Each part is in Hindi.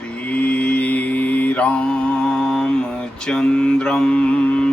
श्रीरामचन्द्रं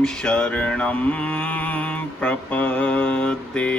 शरणं प्रपद्ये।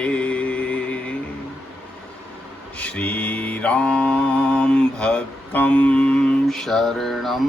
श्रीरामभक्तं शरणं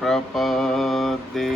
प्रपद्ये।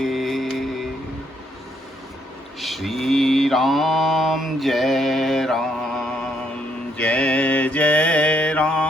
श्रीराम जय राम जय जय राम।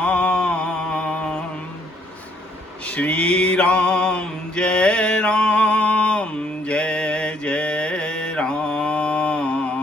श्रीराम जय राम जय जय राम।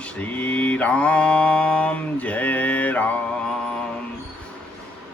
श्रीराम जय राम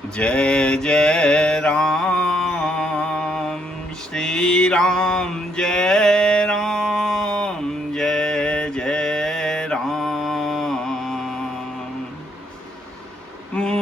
जय जय राम। श्रीराम जय राम जय जय राम।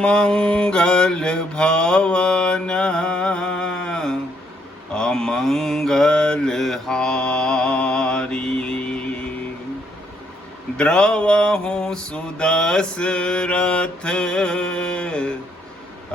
मंगल भवन अमंगल हारी। द्रवहु सुदशरथ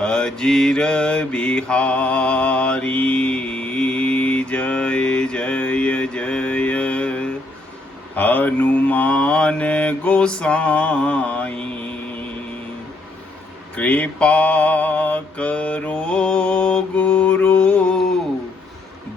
अजिर बिहारी। जय जय जय हनुमान गोसाई। कृपा करो गुरु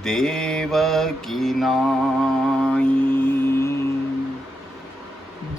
देवकी नाई।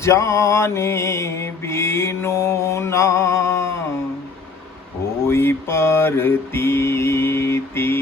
जाने बिनु ना होई परतीति।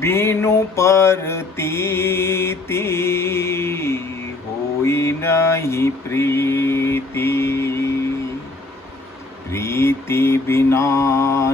बिनु परतीति होई नहीं प्रीति। प्रीति बिना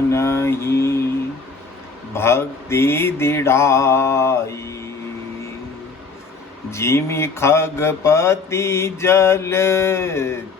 नहीं भक्ति दिड़ाई। जिमि खगपति जल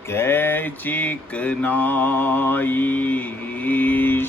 कै चिकनाई।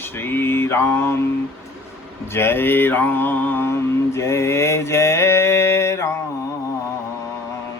श्री राम जय राम जय जय राम।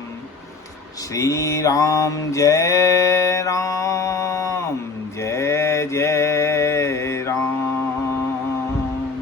श्री राम जय राम जय जय राम।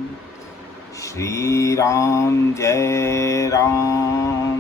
श्री राम जय राम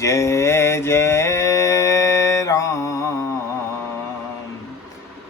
जय जय राम।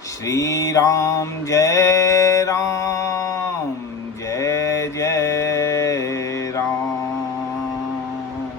श्री राम जय राम जय जय राम।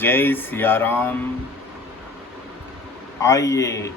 जय सिया राम। आइए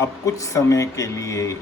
अब कुछ समय के लिए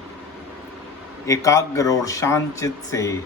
एकाग्र और शांत चित्त से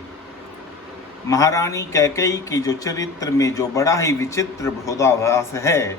महारानी कैकेयी की जो चरित्र में जो बड़ा ही विचित्र विरोधाभास है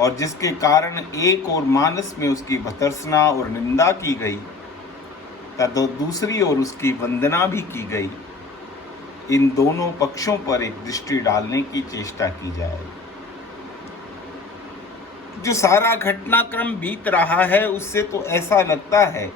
और जिसके कारण एक और मानस में उसकी भर्त्सना और निंदा की गई तथा दूसरी ओर उसकी वंदना भी की गई, इन दोनों पक्षों पर एक दृष्टि डालने की चेष्टा की जाए। जो सारा घटनाक्रम बीत रहा है उससे तो ऐसा लगता है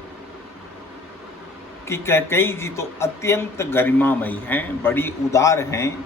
कि कैकेयी जी तो अत्यंत गरिमामयी हैं, बड़ी उदार हैं,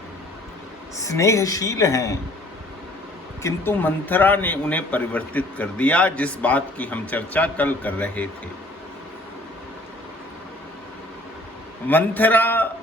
स्नेहशील हैं, किंतु मंथरा ने उन्हें परिवर्तित कर दिया, जिस बात की हम चर्चा कल कर रहे थे। मंथरा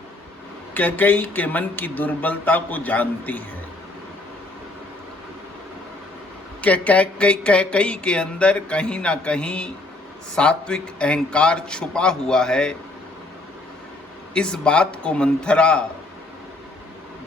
कैकेयी के मन की दुर्बलता को जानती है। कैकेयी के अंदर कहीं ना कहीं सात्विक अहंकार छुपा हुआ है, इस बात को मंथरा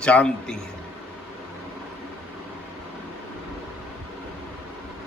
जानती है।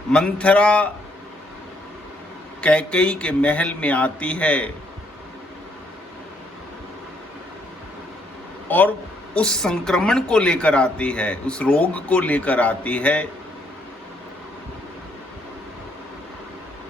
मंथरा कैकेयी के महल में आती है और उस संक्रमण को लेकर आती है, उस रोग को लेकर आती है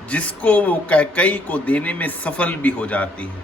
जिसको वो कैकेयी को देने में सफल भी हो जाती है।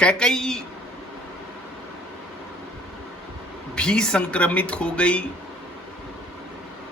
कैकेयी भी संक्रमित हो गई।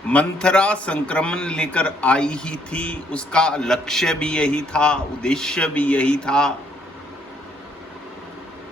मंथरा संक्रमण लेकर आई ही थी, उसका लक्ष्य भी यही था, उद्देश्य भी यही था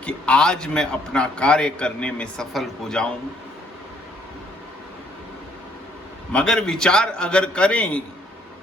कि आज मैं अपना कार्य करने में सफल हो जाऊं। मगर विचार अगर करें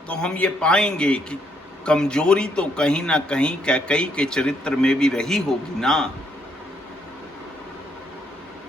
तो हम ये पाएंगे कि कमजोरी तो कहीं ना कहीं कैकेयी के चरित्र में भी रही होगी ना।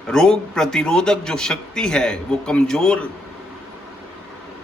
रोग प्रतिरोधक जो शक्ति है वो कमजोर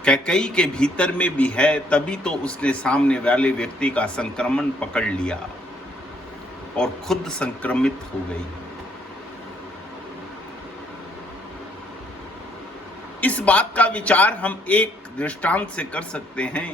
कैकेयी के भीतर में भी है, तभी तो उसने सामने वाले व्यक्ति का संक्रमण पकड़ लिया और खुद संक्रमित हो गई। इस बात का विचार हम एक दृष्टांत से कर सकते हैं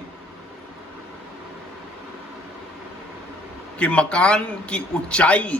कि मकान की ऊंचाई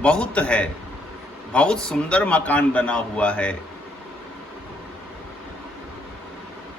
बहुत है, बहुत सुंदर मकान बना हुआ है,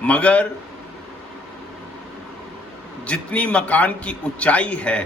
मगर जितनी मकान की ऊंचाई है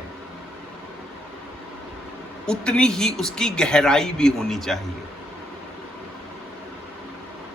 उतनी ही उसकी गहराई भी होनी चाहिए।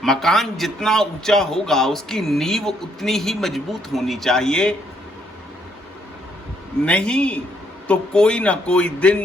मकान जितना ऊंचा होगा उसकी नींव उतनी ही मजबूत होनी चाहिए, नहीं तो कोई ना कोई दिन,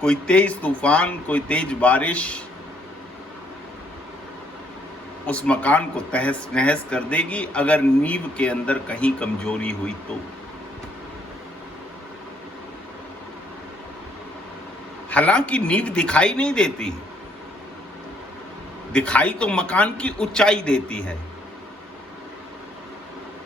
कोई तेज तूफान, कोई तेज बारिश उस मकान को तहस नहस कर देगी अगर नींव के अंदर कहीं कमजोरी हुई तो। हालांकि नींव दिखाई नहीं देती, दिखाई तो मकान की ऊंचाई देती है,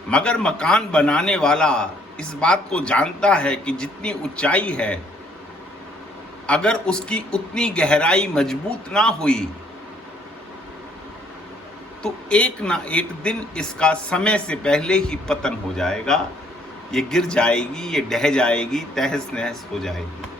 मगर मकान बनाने वाला इस बात को जानता है कि जितनी ऊंचाई है अगर उसकी उतनी गहराई मजबूत ना हुई तो एक ना एक दिन इसका समय से पहले ही पतन हो जाएगा, ये गिर जाएगी, ये ढह जाएगी, तहस नहस हो जाएगी।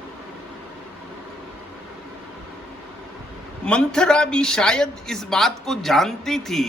मंथरा भी शायद इस बात को जानती थी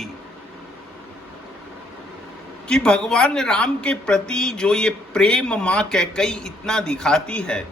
कि भगवान राम के प्रति जो ये प्रेम मां कैकेयी इतना दिखाती है,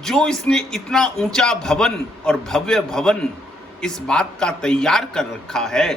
जो इसने इतना ऊंचा भवन और भव्य भवन इस बात का तैयार कर रखा है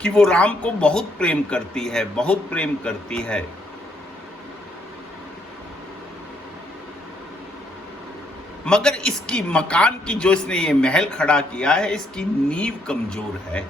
कि वो राम को बहुत प्रेम करती है, बहुत प्रेम करती है, मगर इसकी मकान की जो इसने ये महल खड़ा किया है इसकी नींव कमजोर है।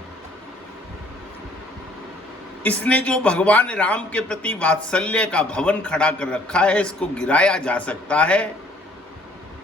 इसने जो भगवान राम के प्रति वात्सल्य का भवन खड़ा कर रखा है इसको गिराया जा सकता है।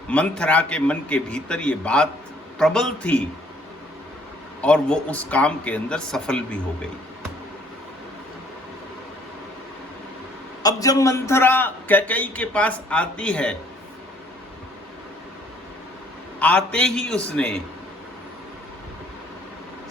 मंथरा के मन के भीतर ये बात प्रबल थी और वो उस काम के अंदर सफल भी हो गई। अब जब मंथरा कैकेयी के पास आती है, आते ही उसने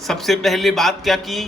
सबसे पहले बात क्या की,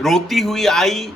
रोती हुई आई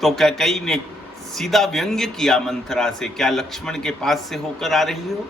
तो कैकेयी ने सीधा व्यंग्य किया मंथरा से, क्या लक्ष्मण के पास से होकर आ रही हो?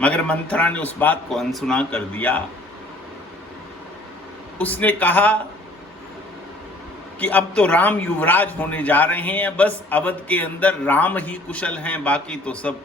मगर मंथरा ने उस बात को अनसुना कर दिया। उसने कहा कि अब तो राम युवराज होने जा रहे हैं, बस अवध के अंदर राम ही कुशल हैं, बाकी तो सब।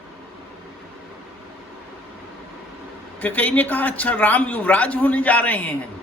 कैकेयी ने कहा अच्छा राम युवराज होने जा रहे हैं।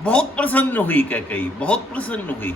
बहुत प्रसन्न हुई कैकेयी, बहुत प्रसन्न हुई।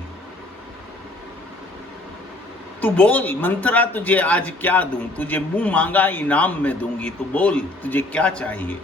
तू बोल मंथरा, तुझे आज क्या दूं? तुझे मुंह मांगा इनाम में दूंगी, तू बोल तुझे क्या चाहिए?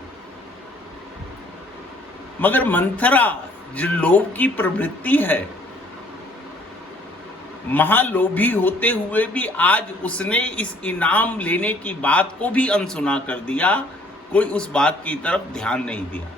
मगर मंथरा जो लोभ की प्रवृत्ति है, महालोभी होते हुए भी आज उसने इस इनाम लेने की बात को भी अनसुना कर दिया, कोई उस बात की तरफ ध्यान नहीं दिया।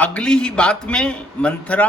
अगली ही बात में मंथरा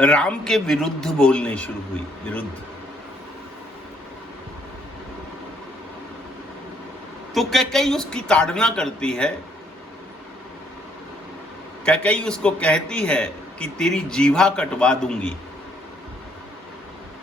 राम के विरुद्ध बोलने शुरू हुई, विरुद्ध। तो कैकेयी उसकी ताड़ना करती है। कैकेयी उसको कहती है कि तेरी जीवा कटवा दूंगी।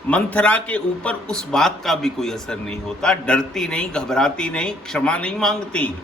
मंथरा के ऊपर उस बात का भी कोई असर नहीं होता, डरती नहीं, घबराती नहीं, क्षमा नहीं मांगती,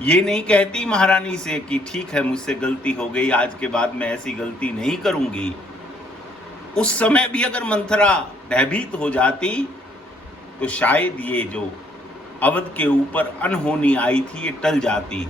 ये नहीं कहती महारानी से कि ठीक है मुझसे गलती हो गई, आज के बाद मैं ऐसी गलती नहीं करूंगी। उस समय भी अगर मंथरा भयभीत हो जाती तो शायद ये जो अवध के ऊपर अनहोनी आई थी ये टल जाती।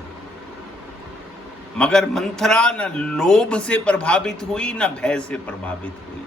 मगर मंथरा न लोभ से प्रभावित हुई न भय से प्रभावित हुई।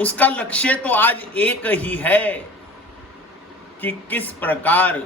उसका लक्ष्य तो आज एक ही है कि किस प्रकार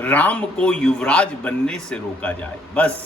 राम को युवराज बनने से रोका जाए। बस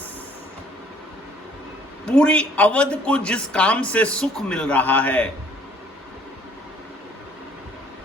पूरी अवध को जिस काम से सुख मिल रहा है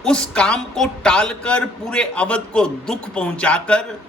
उस काम को टालकर पूरे अवध को दुख पहुंचाकर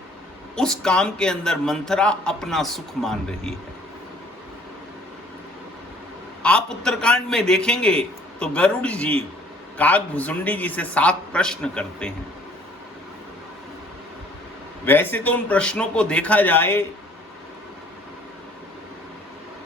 उस काम के अंदर मंथरा अपना सुख मान रही है। आप उत्तरकांड में देखेंगे तो गरुड़ जी काकभुसुंडी जी से 7 प्रश्न करते हैं। वैसे तो उन प्रश्नों को देखा जाए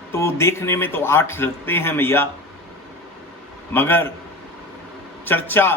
तो देखने में तो 8 लगते हैं मैया, मगर चर्चा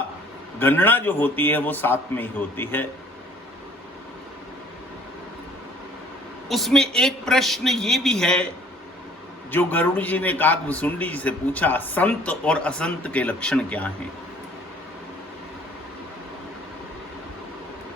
गणना जो होती है वो 7 में ही होती है। उसमें एक प्रश्न ये भी है जो गरुड़ जी ने काकभुसुंडी जी से पूछा, संत और असंत के लक्षण क्या हैं।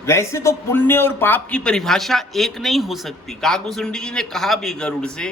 वैसे तो पुण्य और पाप की परिभाषा एक नहीं हो सकती। काकभुसुंडी जी ने कहा भी गरुड़ से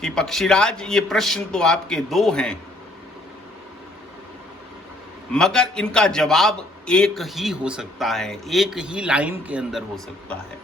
कि पक्षीराज ये प्रश्न तो आपके 2 हैं, मगर इनका जवाब एक ही हो सकता है, एक ही लाइन के अंदर हो सकता है।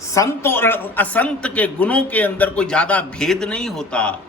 संत और असंत के गुणों के अंदर कोई ज्यादा भेद नहीं होता,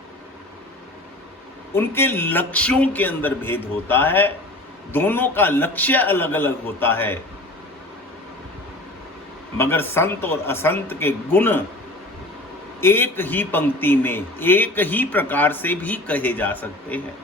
उनके लक्ष्यों के अंदर भेद होता है। दोनों का लक्ष्य अलग अलग होता है, मगर संत और असंत के गुण एक ही पंक्ति में एक ही प्रकार से भी कहे जा सकते हैं।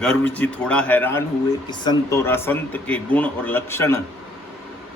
गरुड़ जी थोड़ा हैरान हुए कि संत और असंत के गुण और लक्षण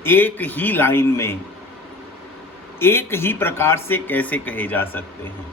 एक ही लाइन में एक ही प्रकार से कैसे कहे जा सकते हैं।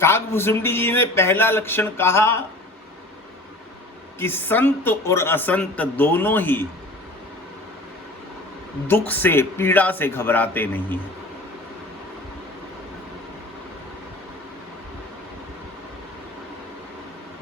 काकभुसुंडी जी ने पहला लक्षण कहा कि संत और असंत दोनों ही दुख से पीड़ा से घबराते नहीं हैं।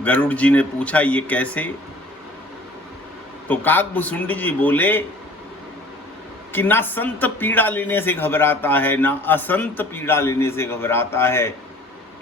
गरुड़ जी ने पूछा ये कैसे, तो काकभुसुंडी जी बोले कि ना संत पीड़ा लेने से घबराता है ना असंत पीड़ा लेने से घबराता है,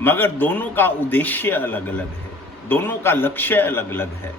मगर दोनों का उद्देश्य अलग अलग है, दोनों का लक्ष्य अलग अलग है।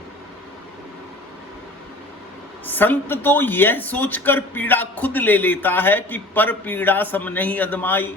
संत तो यह सोचकर पीड़ा खुद ले लेता है कि पर पीड़ा सम नहीं अदमाई,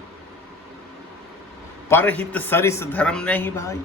पर हित सरिस धर्म नहीं भाई,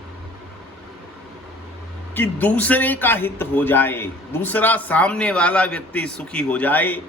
कि दूसरे का हित हो जाए, दूसरा सामने वाला व्यक्ति सुखी हो जाए,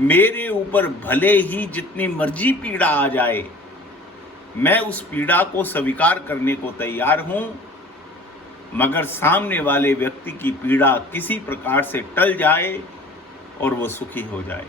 मेरे ऊपर भले ही जितनी मर्जी पीड़ा आ जाए मैं उस पीड़ा को स्वीकार करने को तैयार हूं, मगर सामने वाले व्यक्ति की पीड़ा किसी प्रकार से टल जाए और वो सुखी हो जाए।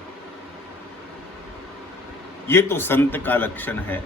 ये तो संत का लक्षण है।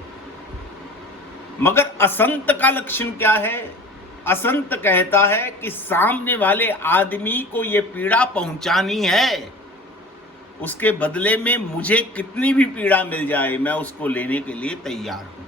मगर असंत का लक्षण क्या है? असंत कहता है कि सामने वाले आदमी को ये पीड़ा पहुंचानी है, उसके बदले में मुझे कितनी भी पीड़ा मिल जाए मैं उसको लेने के लिए तैयार हूं।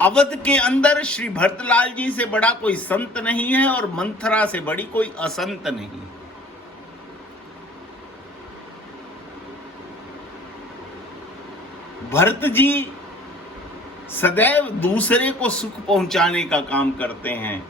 अवध के अंदर श्री भरतलाल जी से बड़ा कोई संत नहीं है और मंथरा से बड़ी कोई असंत नहीं। भरत जी सदैव दूसरे को सुख पहुंचाने का काम करते हैं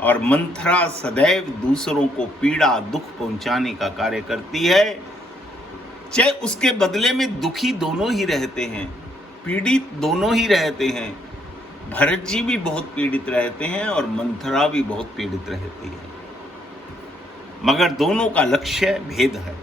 और मंथरा सदैव दूसरों को पीड़ा दुख पहुंचाने का कार्य करती है, चाहे उसके बदले में दुखी दोनों ही रहते हैं, पीड़ित दोनों ही रहते हैं। भरत जी भी बहुत पीड़ित रहते हैं और मंथरा भी बहुत पीड़ित रहती है, मगर दोनों का लक्ष्य भेद है।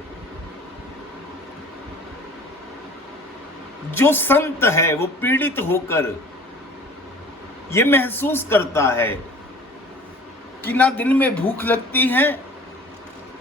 जो संत है वो पीड़ित होकर ये महसूस करता है कि ना दिन में भूख लगती है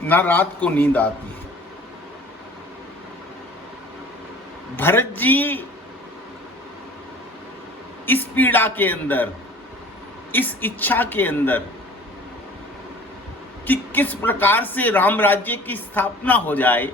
ना रात को नींद आती है। भरत जी इस पीड़ा के अंदर, इस इच्छा के अंदर कि किस प्रकार से राम राज्य की स्थापना हो जाए,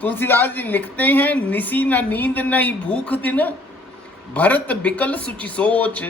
तुलसीदास जी लिखते हैं, निसी न नींद नहीं भूख दिन, भरत बिकल सुचि सोच,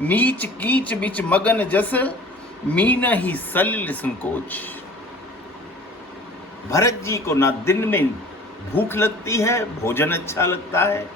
नीच कीच बिच मगन जस मीन ही सलिल संकोच। भरत जी को ना दिन में भूख लगती है, भोजन अच्छा लगता है,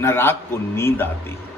न रात को नींद आती है।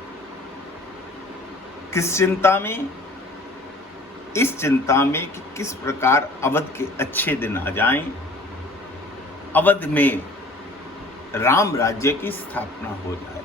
किस चिंता में? इस चिंता में कि किस प्रकार अवध के अच्छे दिन आ जाएं, अवध में राम राज्य की स्थापना हो जाए,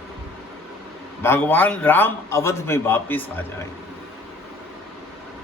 भगवान राम अवध में वापस आ जाए।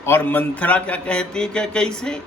और मंथरा क्या कहती है? क्या कैसे?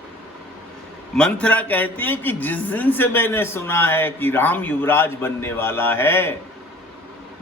मंथरा कहती है कि जिस दिन से मैंने सुना है कि राम युवराज बनने वाला है,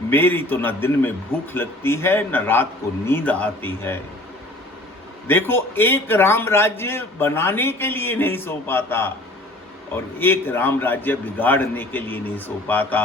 मेरी तो न दिन में भूख लगती है, न रात को नींद आती है। देखो, एक राम राज्य बनाने के लिए नहीं सो पाता और एक राम राज्य बिगाड़ने के लिए नहीं सो पाता।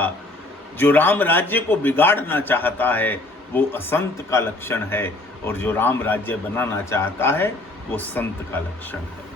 जो राम राज्य को बिगाड़ना चाहता है वो असंत का लक्षण है, और जो राम राज्य बनाना चाहता है वो संत का लक्षण है।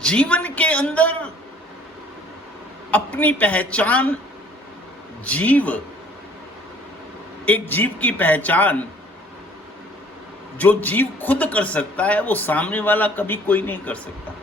जीवन के अंदर अपनी पहचान एक जीव की पहचान जो जीव खुद कर सकता है, वो सामने वाला कभी कोई नहीं कर सकता।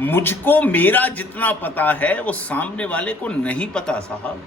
मुझको मेरा जितना पता है वो सामने वाले को नहीं पता साहब।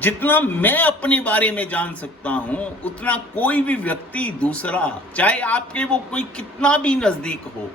जितना मैं अपने बारे में जान सकता हूं, उतना कोई भी व्यक्ति दूसरा, चाहे आपके वो कोई कितना भी नजदीक हो,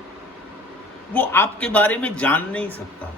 वो आपके बारे में जान नहीं सकता।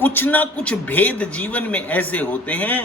कुछ ना कुछ भेद जीवन में ऐसे होते हैं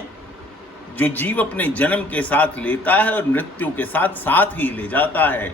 जो जीव अपने जन्म के साथ लेता है और मृत्यु के साथ साथ ही ले जाता है।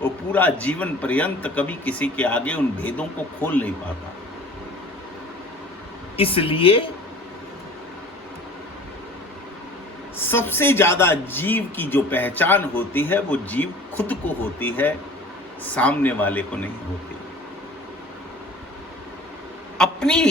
वो पूरा जीवन पर्यंत कभी किसी के आगे उन भेदों को खोल नहीं पाता। इसलिए सबसे ज्यादा जीव की जो पहचान होती है वो जीव खुद को होती है, सामने वाले को नहीं होती। अपनी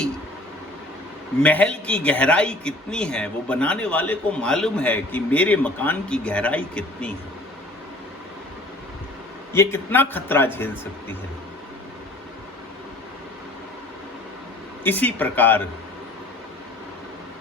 महल की गहराई कितनी है वो बनाने वाले को मालूम है कि मेरे मकान की गहराई कितनी है, ये कितना खतरा झेल सकती है। इसी प्रकार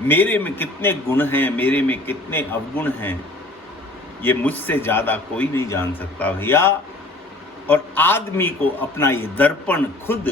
मेरे में कितने गुण हैं, मेरे में कितने अवगुण हैं, ये मुझसे ज्यादा कोई नहीं जान सकता भैया। और आदमी को अपना ये दर्पण खुद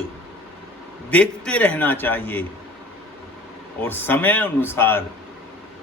देखते रहना चाहिए और समय अनुसार,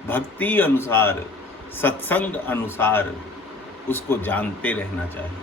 भक्ति अनुसार, सत्संग अनुसार उसको जानते रहना चाहिए।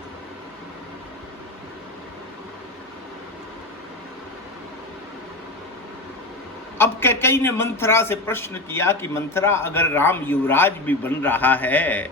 अब कैकेयी ने मंथरा से प्रश्न किया कि मंथरा, अगर राम युवराज भी बन रहा है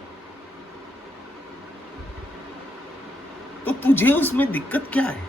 तो तुझे उसमें दिक्कत क्या है?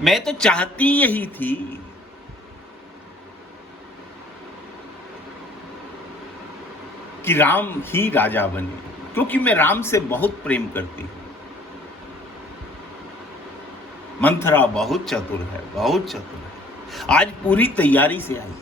मैं तो चाहती यही थी कि राम ही राजा बने, क्योंकि मैं राम से बहुत प्रेम करती हूं। मंथरा बहुत चतुर है, बहुत चतुर है। आज पूरी तैयारी से आई।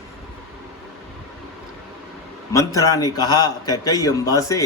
मंथरा ने कहा कैकेयी अम्बा से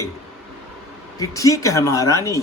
कि ठीक है महारानी,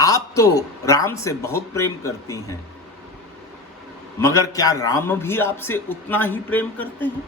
आप तो राम से बहुत प्रेम करती हैं, मगर क्या राम भी आपसे उतना ही प्रेम करते हैं?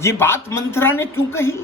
ये बात मंथरा ने क्यों कही?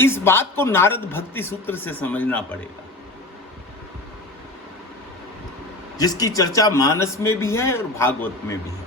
इस बात को नारद भक्ति सूत्र से समझना पड़ेगा, जिसकी चर्चा मानस में भी है और भागवत में भी है।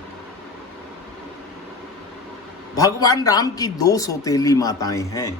भगवान राम की दो सौतेली माताएं हैं,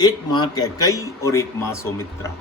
एक मां कैकेयी और एक मां सौमित्रा।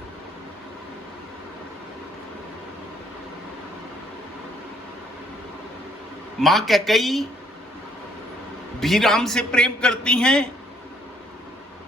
मां कैकेयी भी राम से प्रेम करती हैं,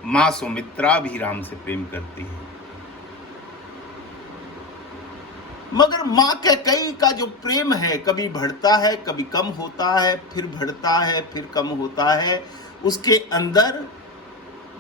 मां सुमित्रा भी राम से प्रेम करती है। मगर मां कैकेयी का जो प्रेम है कभी बढ़ता है, कभी कम होता है, फिर बढ़ता है, फिर कम होता है। उसके अंदर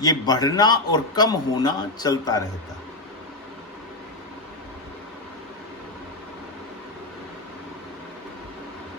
ये बढ़ना और कम होना चलता रहता है।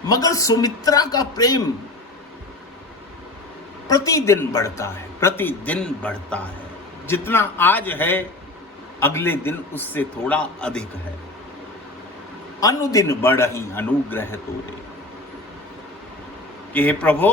मगर सुमित्रा का प्रेम प्रतिदिन बढ़ता है, प्रतिदिन बढ़ता है। जितना आज है अगले दिन उससे थोड़ा अधिक है। अनुदिन बढ़ही अनुग्रह तोरे, कि हे प्रभु।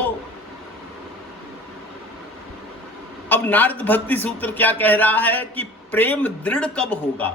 अब नारद भक्ति सूत्र क्या कह रहा है कि प्रेम दृढ़ कब होगा?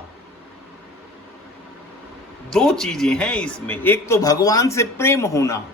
दो चीजें हैं इसमें, एक तो भगवान से प्रेम होना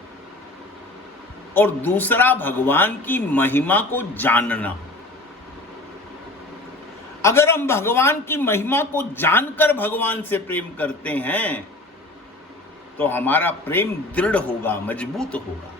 और दूसरा भगवान की महिमा को जानना। अगर हम भगवान की महिमा को जानकर भगवान से प्रेम करते हैं तो हमारा प्रेम दृढ़ होगा, मजबूत होगा।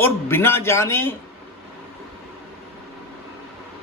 और बिना जाने,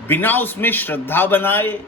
बिना उसमें श्रद्धा बनाए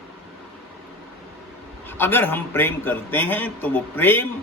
अगर हम प्रेम करते हैं तो वो प्रेम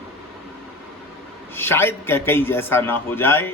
शायद कैकई जैसा ना हो जाए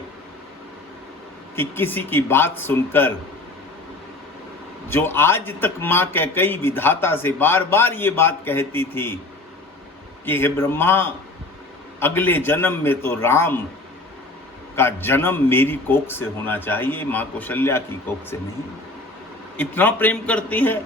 कि किसी की बात सुनकर, जो आज तक मां कैकई विधाता से बार बार ये बात कहती थी कि हे ब्रह्मा, अगले जन्म में तो राम का जन्म मेरी कोख से होना चाहिए, मां कौशल्या की कोख से नहीं। इतना प्रेम करती है।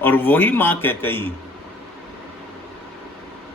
और वही मां कैकई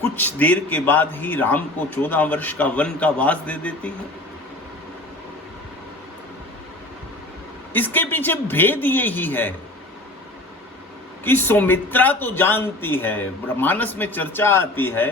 कुछ देर के बाद ही राम को 14 वर्ष का वन का वास दे देती है। इसके पीछे भेद यही है कि सुमित्रा तो जानती है, ब्रह्मानस में चर्चा आती है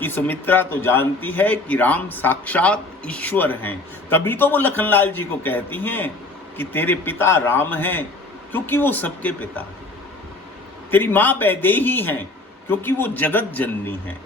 कि सुमित्रा तो जानती है कि राम साक्षात ईश्वर हैं। तभी तो वो लखनलाल जी को कहती हैं कि तेरे पिता राम हैं क्योंकि वो सबके पिता हैं। तेरी मां वैदेही हैं क्योंकि वो जगत जननी है।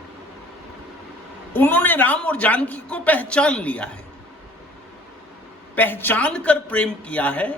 उन्होंने राम और जानकी को पहचान लिया है, पहचान कर प्रेम किया है,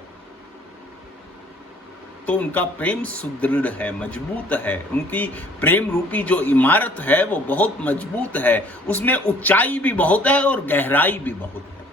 तो उनका प्रेम सुदृढ़ है, मजबूत है। उनकी प्रेम रूपी जो इमारत है वो बहुत मजबूत है, उसमें ऊंचाई भी बहुत है और गहराई भी बहुत है।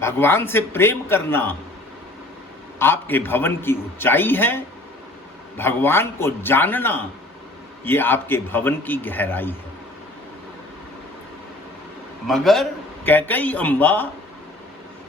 भगवान से प्रेम करना आपके भवन की ऊंचाई है, भगवान को जानना ये आपके भवन की गहराई है। मगर कैकई अम्बा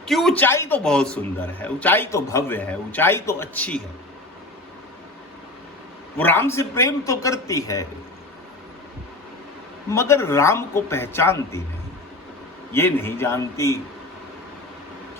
की ऊंचाई तो बहुत सुंदर है, ऊंचाई तो भव्य है, ऊंचाई तो अच्छी है। वो राम से प्रेम तो करती है मगर राम को पहचानती नहीं। ये नहीं जानती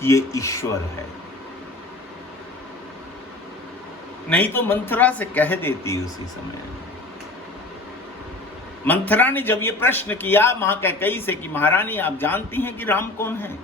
कि ये ईश्वर है। नहीं तो मंथरा से कह देती उसी समय। मंथरा ने जब ये प्रश्न किया मां कैकई से कि महारानी आप जानती हैं कि राम कौन है,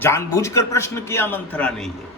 जानबूझकर प्रश्न किया मंथरा ने ये।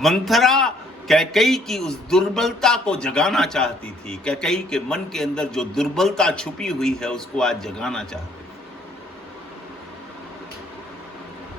मंथरा कैकई की उस दुर्बलता को जगाना चाहती थी। कैकई के मन के अंदर जो दुर्बलता छुपी हुई है उसको आज जगाना चाहती थी।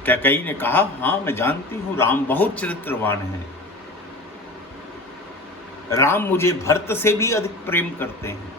कैकई ने कहा, हां मैं जानती हूं राम बहुत चरित्रवान है, राम मुझे भरत से भी अधिक प्रेम करते हैं।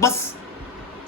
बस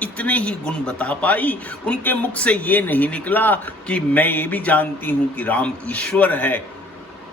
इतने ही गुण बता पाई। उनके मुख से ये नहीं निकला कि मैं ये भी जानती हूं कि राम ईश्वर है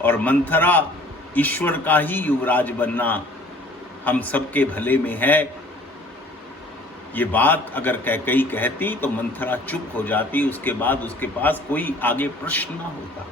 और मंथरा ईश्वर का ही युवराज बनना हम सबके भले में है। ये बात अगर कैकई कहती तो मंथरा चुप हो जाती, उसके बाद उसके पास कोई आगे प्रश्न ना होता।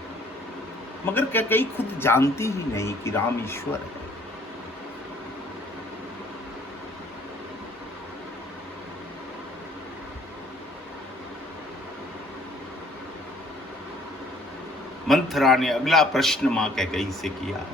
मगर कैकई खुद जानती ही नहीं कि राम ईश्वर है। मंथरा ने अगला प्रश्न मां कैकई से किया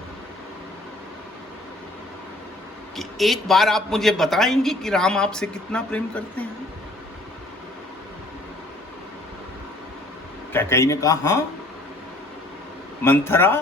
कि एक बार आप मुझे बताएंगी कि राम आपसे कितना प्रेम करते हैं? कैकई ने कहा, हां मंथरा,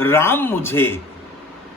राम मुझे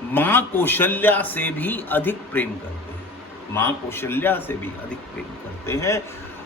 मां कौशल्या से भी अधिक प्रेम करते हैं, मां कौशल्या से भी अधिक प्रेम करते हैं।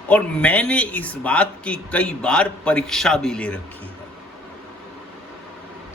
और मैंने इस बात की कई बार परीक्षा भी ले रखी है।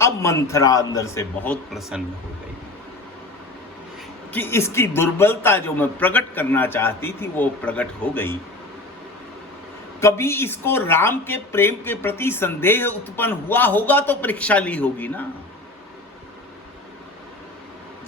अब मंथरा अंदर से बहुत प्रसन्न हो गई कि इसकी दुर्बलता जो मैं प्रकट करना चाहती थी वो प्रकट हो गई। कभी इसको राम के प्रेम के प्रति संदेह उत्पन्न हुआ होगा तो परीक्षा ली होगी ना।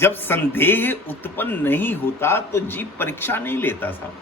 जब संदेह उत्पन्न नहीं होता तो जीव परीक्षा नहीं लेता साहब।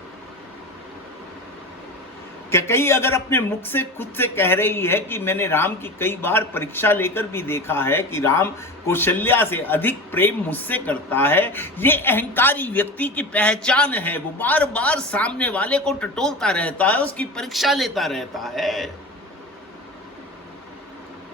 कैकेयी अगर अपने मुख से खुद से कह रही है कि मैंने राम की कई बार परीक्षा लेकर भी देखा है कि राम कौशल्या से अधिक प्रेम मुझसे करता है, ये अहंकारी व्यक्ति की पहचान है। वो बार बार सामने वाले को टटोलता रहता है, उसकी परीक्षा लेता रहता है,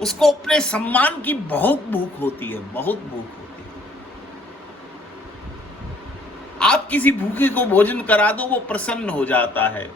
उसको अपने सम्मान की बहुत भूख होती है, बहुत भूख होती है। आप किसी भूखे को भोजन करा दो, वो प्रसन्न हो जाता है,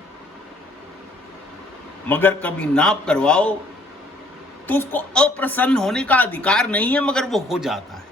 मगर कभी नाप करवाओ तो उसको अप्रसन्न होने का अधिकार नहीं है, मगर वो हो जाता है।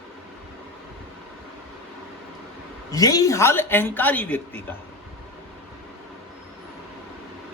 यही हाल अहंकारी व्यक्ति का है।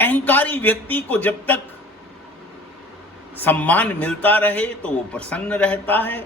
अहंकारी व्यक्ति को जब तक सम्मान मिलता रहे तो वो प्रसन्न रहता है।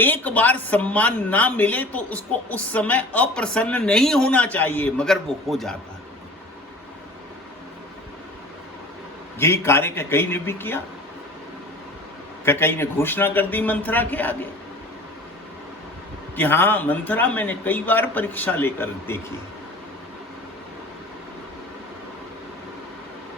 एक बार सम्मान ना मिले तो उसको उस समय अप्रसन्न नहीं होना चाहिए, मगर वो हो जाता है। यही कार्य कैकेयी ने भी किया। कैकेयी ने घोषणा कर दी मंथरा के आगे कि हां मंथरा, मैंने कई बार परीक्षा लेकर देखी।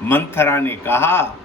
मंथरा ने कहा,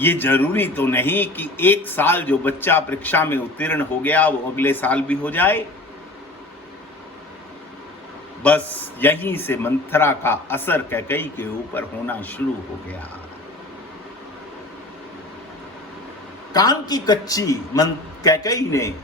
यह जरूरी तो नहीं कि एक साल जो बच्चा परीक्षा में उत्तीर्ण हो गया वो अगले साल भी हो जाए। बस यहीं से मंथरा का असर कैकेयी के ऊपर होना शुरू हो गया। कान की कच्ची कैकेयी ने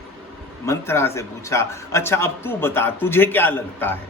मंथरा से पूछा, अच्छा अब तू बता, तुझे क्या लगता है,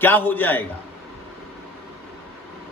क्या हो जाएगा,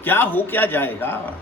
क्या जाएगा?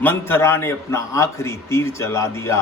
मंथरा ने अपना आखिरी तीर चला दिया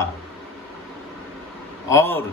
और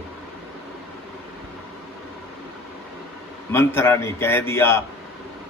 मंथरा ने कह दिया,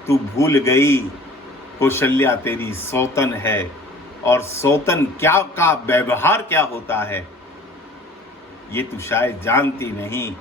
तू भूल गई कौशल्या तेरी सौतन है, और सौतन क्या का व्यवहार क्या होता है ये तू शायद जानती नहीं।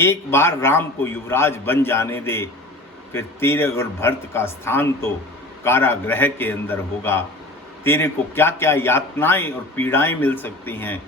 एक बार राम को युवराज बन जाने दे, फिर तेरे और भरत का स्थान तो कारागृह के अंदर होगा। तेरे को क्या क्या यातनाएं और पीड़ाएं मिल सकती हैं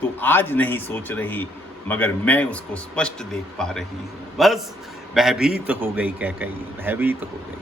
तू आज नहीं सोच रही, मगर मैं उसको स्पष्ट देख पा रही हूं। बस भयभीत हो गई कैकेयी, भयभीत हो गई।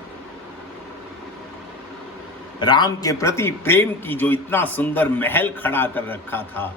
राम के प्रति प्रेम की जो इतना सुंदर महल खड़ा कर रखा था,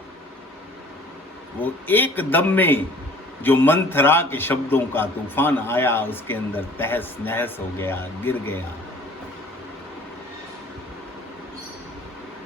वो एक दम में जो मंथरा के शब्दों का तूफान आया उसके अंदर तहस नहस हो गया, गिर गया।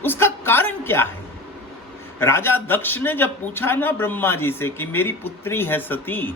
उसका कारण क्या है? राजा दक्ष ने जब पूछा ना ब्रह्मा जी से कि मेरी पुत्री है सती,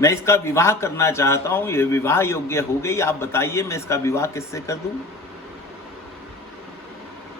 मैं इसका विवाह करना चाहता हूं, ये विवाह योग्य हो गई, आप बताइए मैं इसका विवाह किससे कर दूं?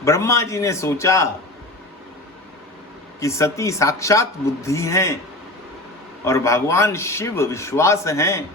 ब्रह्मा जी ने सोचा कि सती साक्षात बुद्धि हैं और भगवान शिव विश्वास हैं।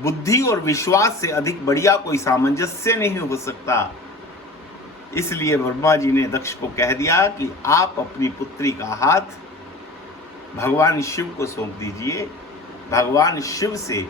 बुद्धि और विश्वास से अधिक बढ़िया कोई सामंजस्य नहीं हो सकता। इसलिए ब्रह्मा जी ने दक्ष को कह दिया कि आप अपनी पुत्री का हाथ भगवान शिव को सौंप दीजिए, भगवान शिव से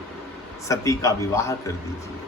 सती का विवाह कर दीजिए।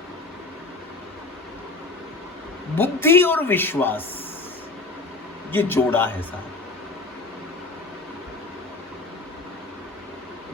बुद्धि और विश्वास ये जोड़ा है साहब।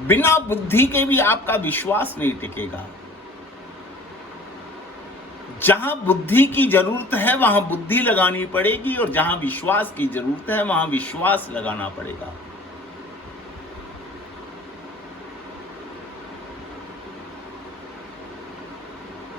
बिना बुद्धि के भी आपका विश्वास नहीं टिकेगा। जहां बुद्धि की जरूरत है वहां बुद्धि लगानी पड़ेगी, और जहां विश्वास की जरूरत है वहां विश्वास लगाना पड़ेगा।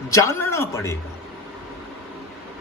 जानना पड़ेगा।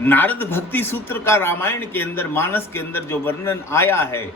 नारद भक्ति सूत्र का रामायण के अंदर, मानस के अंदर जो वर्णन आया है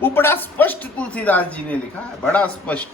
वो बड़ा स्पष्ट तुलसीदास जी ने लिखा है, बड़ा स्पष्ट।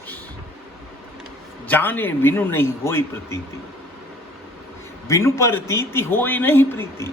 जाने बिनु नहीं होई प्रतीति, बिनु प्रतीति होई नहीं प्रीति।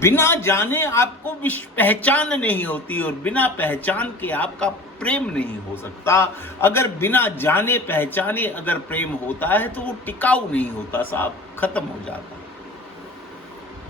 बिना जाने आपको पहचान नहीं होती, और बिना पहचान के आपका प्रेम नहीं हो सकता। अगर बिना जाने पहचाने अगर प्रेम होता है तो वो टिकाऊ नहीं होता साहब, खत्म हो जाता।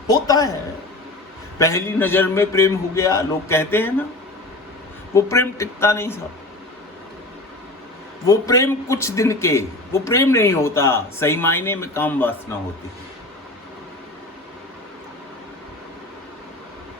होता है पहली नजर में प्रेम हो गया, लोग कहते हैं ना, वो प्रेम टिकता नहीं साहब। वो प्रेम कुछ दिन के, वो प्रेम नहीं होता, सही मायने में काम वासना होती है।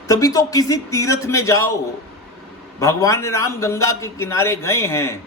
तभी तो किसी तीर्थ में जाओ, भगवान राम गंगा के किनारे गए हैं,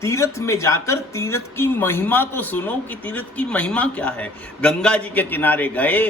तीर्थ में जाकर तीर्थ की महिमा तो सुनो कि तीर्थ की महिमा क्या है। गंगा जी के किनारे गए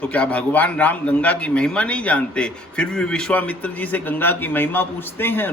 तो क्या भगवान राम गंगा की महिमा नहीं जानते? फिर भी विश्वामित्र जी से गंगा की महिमा पूछते हैं,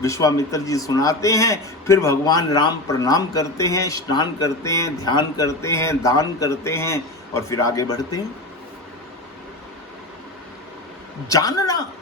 विश्वामित्र जी सुनाते हैं, फिर भगवान राम प्रणाम करते हैं, स्नान करते हैं, ध्यान करते हैं, दान करते हैं और फिर आगे बढ़ते हैं। जानना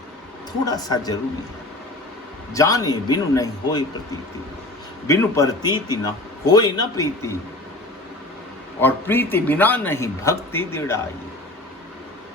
थोड़ा सा जरूरी है। जाने बिनु नहीं होए प्रतीति, बिनु प्रतीति न होए न प्रीति, और प्रीति बिना नहीं भक्ति दृढ़ाई।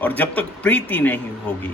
और जब तक प्रीति नहीं होगी,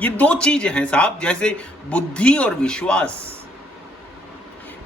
ये दो चीज हैं साहब, जैसे बुद्धि और विश्वास,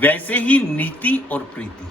वैसे ही नीति और प्रीति।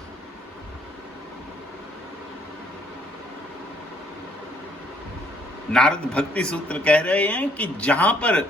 नारद भक्ति सूत्र कह रहे हैं कि जहां पर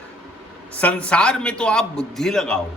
संसार में तो आप बुद्धि लगाओ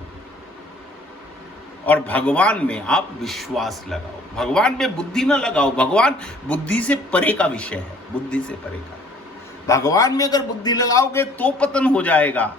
और भगवान में आप विश्वास लगाओ। भगवान में बुद्धि ना लगाओ, भगवान बुद्धि से परे का विषय है, बुद्धि से परे का। भगवान में अगर बुद्धि लगाओगे तो पतन हो जाएगा,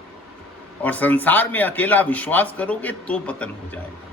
और संसार में अकेला विश्वास करोगे तो पतन हो जाएगा।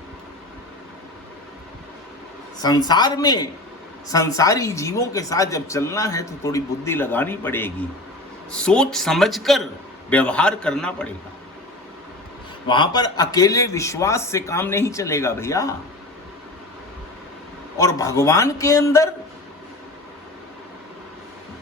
संसार में संसारी जीवों के साथ जब चलना है तो थोड़ी बुद्धि लगानी पड़ेगी, सोच समझकर व्यवहार करना पड़ेगा। वहां पर अकेले विश्वास से काम नहीं चलेगा भैया। और भगवान के अंदर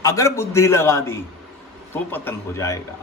अगर बुद्धि लगा दी तो पतन हो जाएगा।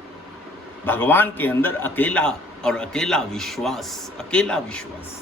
भगवान के अंदर अकेला और अकेला विश्वास, अकेला विश्वास,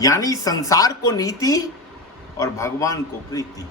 यानी संसार को नीति और भगवान को प्रीति।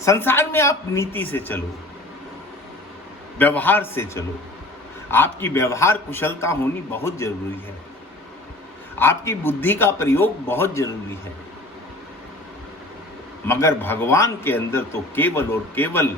संसार में आप नीति से चलो, व्यवहार से चलो। आपकी व्यवहार कुशलता होनी बहुत जरूरी है, आपकी बुद्धि का प्रयोग बहुत जरूरी है। मगर भगवान के अंदर तो केवल और केवल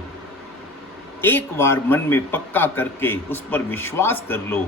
एक बार मन में पक्का करके उस पर विश्वास कर लो,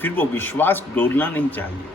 फिर वो विश्वास डोलना नहीं चाहिए।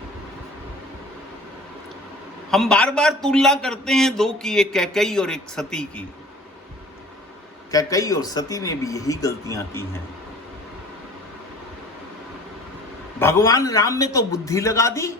हम बार बार तुलना करते हैं दो की, एक कैकेयी और एक सती की। कैकेयी और सती ने भी यही गलतियां की हैं। भगवान राम में तो बुद्धि लगा दी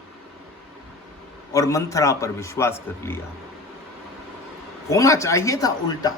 और मंथरा पर विश्वास कर लिया। होना चाहिए था उल्टा,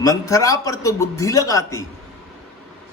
मंथरा पर तो बुद्धि लगाती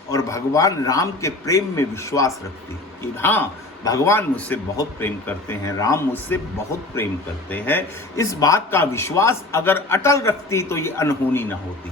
और भगवान राम के प्रेम में विश्वास रखती कि हाँ, भगवान मुझसे बहुत प्रेम करते हैं, राम मुझसे बहुत प्रेम करते हैं। इस बात का विश्वास अगर अटल रखती तो ये अनहोनी ना होती।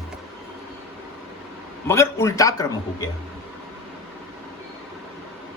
मगर उल्टा क्रम हो गया।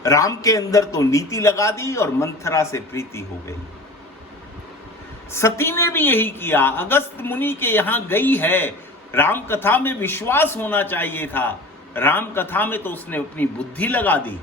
राम के अंदर तो नीति लगा दी और मंथरा से प्रीति हो गई। सती ने भी यही किया, अगस्त मुनि के यहां गई है, राम कथा में विश्वास होना चाहिए था, राम कथा में तो उसने अपनी बुद्धि लगा दी।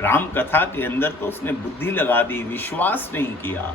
राम कथा के अंदर तो उसने बुद्धि लगा दी, विश्वास नहीं किया।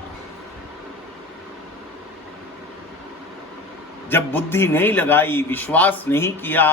जब बुद्धि नहीं लगाई, विश्वास नहीं किया,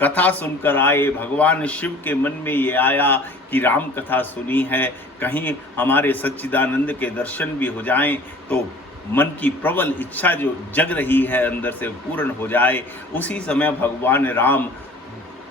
कथा सुनकर आए, भगवान शिव के मन में ये आया कि राम कथा सुनी है, कहीं हमारे सच्चिदानंद के दर्शन भी हो जाएं तो मन की प्रबल इच्छा जो जग रही है अंदर से पूर्ण हो जाए। उसी समय भगवान राम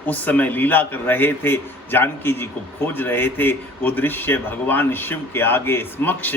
उस समय लीला कर रहे थे, जानकी जी को खोज रहे थे। वो दृश्य भगवान शिव के आगे समक्ष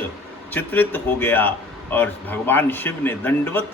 चित्रित हो गया और भगवान शिव ने दंडवत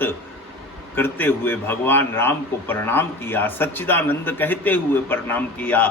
करते हुए भगवान राम को प्रणाम किया, सच्चिदानंद कहते हुए प्रणाम किया।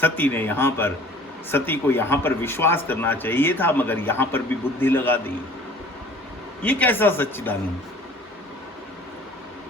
सती ने सती को यहाँ पर विश्वास करना चाहिए था, मगर यहाँ पर भी बुद्धि लगा दी। ये कैसा सच्चिदानंद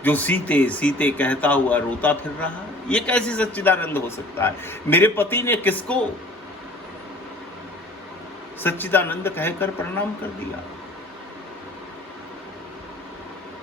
जो सीते सीते कहता हुआ रोता फिर रहा, ये कैसे सच्चिदानंद हो सकता है? मेरे पति ने किसको सच्चिदानंद कहकर प्रणाम कर दिया।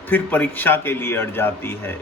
फिर परीक्षा के लिए अड़ जाती है,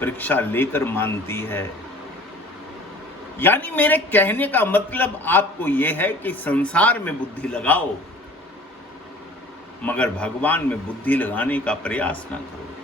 परीक्षा लेकर मानती है। यानी मेरे कहने का मतलब आपको यह है कि संसार में बुद्धि लगाओ, मगर भगवान में बुद्धि लगाने का प्रयास ना करो।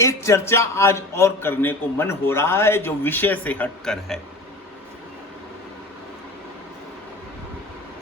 एक चर्चा आज और करने को मन हो रहा है जो विषय से हटकर है,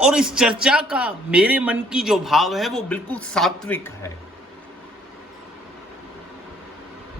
और इस चर्चा का मेरे मन की जो भाव है वो बिल्कुल सात्विक है।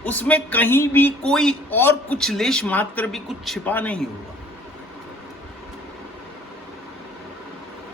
उसमें कहीं भी कोई और कुछ लेश मात्र भी कुछ छिपा नहीं हुआ।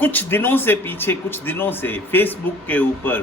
कुछ दिनों से फेसबुक के ऊपर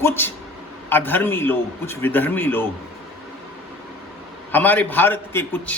कुछ अधर्मी लोग, कुछ विधर्मी लोग, हमारे भारत के कुछ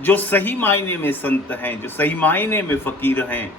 जो सही मायने में संत हैं, जो सही मायने में फकीर हैं,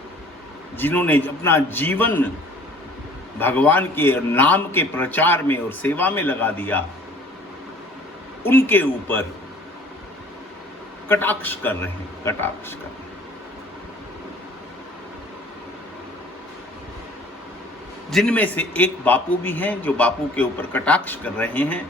जिन्होंने अपना जीवन भगवान के नाम के प्रचार में और सेवा में लगा दिया, उनके ऊपर कटाक्ष कर रहे हैं। जिनमें से एक बापू भी हैं जो बापू के ऊपर कटाक्ष कर रहे हैं।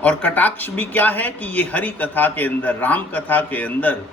और कटाक्ष भी क्या है कि ये हरि कथा के अंदर, राम कथा के अंदर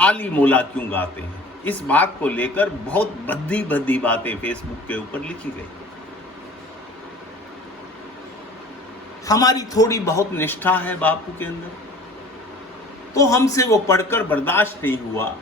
आली मोला क्यों गाते हैं, इस बात को लेकर बहुत भद्दी बातें फेसबुक के ऊपर लिखी गई। हमारी थोड़ी बहुत निष्ठा है बापू के अंदर, तो हमसे वो पढ़कर बर्दाश्त नहीं हुआ,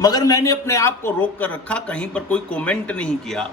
मगर मैंने अपने आप को रोक कर रखा, कहीं पर कोई कमेंट नहीं किया।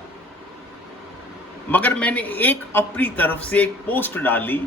मगर मैंने एक अपनी तरफ से एक पोस्ट डाली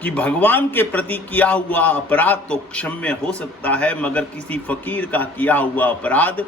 कि भगवान के प्रति किया हुआ अपराध तो क्षम्य हो सकता है, मगर किसी फकीर का किया हुआ अपराध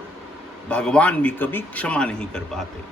भगवान भी कभी क्षमा नहीं कर पाते।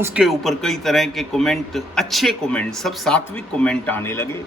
उसके ऊपर कई तरह के कमेंट, अच्छे कमेंट, सब सात्विक कमेंट आने लगे।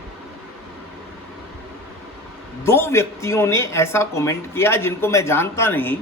दो व्यक्तियों ने ऐसा कमेंट किया जिनको मैं जानता नहीं,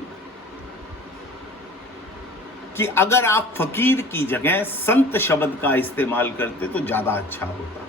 कि अगर आप फकीर की जगह संत शब्द का इस्तेमाल करते तो ज्यादा अच्छा होता।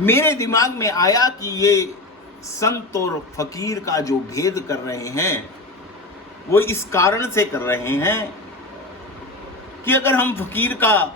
मेरे दिमाग में आया कि ये संत और फकीर का जो भेद कर रहे हैं वो इस कारण से कर रहे हैं कि अगर हम फकीर का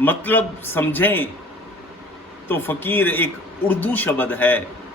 मतलब समझें तो फकीर एक उर्दू शब्द है।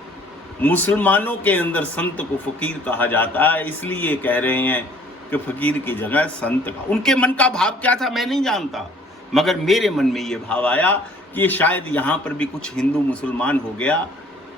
मुसलमानों के अंदर संत को फकीर कहा जाता है, इसलिए कह रहे हैं कि फकीर की जगह संत का। उनके मन का भाव क्या था मैं नहीं जानता, मगर मेरे मन में ये भाव आया कि शायद यहाँ पर भी कुछ हिंदू मुसलमान हो गया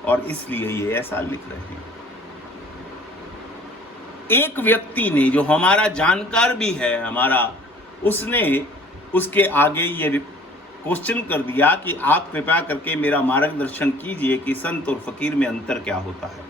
और इसलिए ये ऐसा लिख रहे हैं। एक व्यक्ति ने जो हमारा जानकार भी है हमारा, उसने उसके आगे ये क्वेश्चन कर दिया कि आप कृपया करके मेरा मार्गदर्शन कीजिए कि संत और फकीर में अंतर क्या होता है।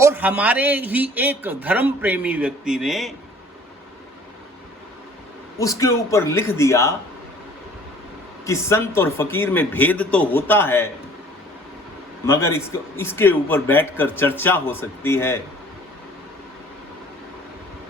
और हमारे ही एक धर्म प्रेमी व्यक्ति ने उसके ऊपर लिख दिया कि संत और फकीर में भेद तो होता है, मगर इसके ऊपर बैठकर चर्चा हो सकती है।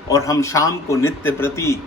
और हम शाम को नित्य प्रति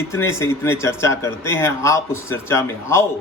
इतने से इतने चर्चा करते हैं, आप उस चर्चा में आओ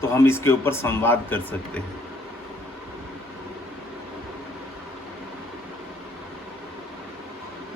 तो हम इसके ऊपर संवाद कर सकते हैं।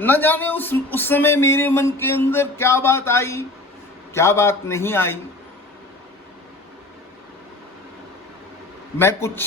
न जाने उस समय मेरे मन के अंदर क्या बात आई, क्या बात नहीं आई, मैं कुछ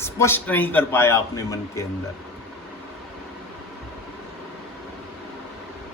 स्पष्ट नहीं कर पाया अपने मन के अंदर।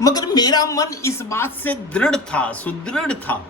मगर मेरा मन इस बात से दृढ़ था, सुदृढ़ था।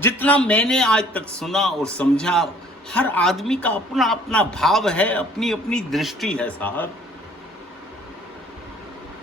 जितना मैंने आज तक सुना और समझा, हर आदमी का अपना अपना भाव है, अपनी अपनी दृष्टि है साहब।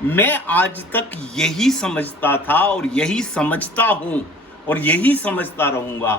मैं आज तक यही समझता था और यही समझता हूं और यही समझता रहूंगा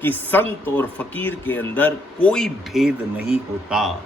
कि संत और फकीर के अंदर कोई भेद नहीं होता।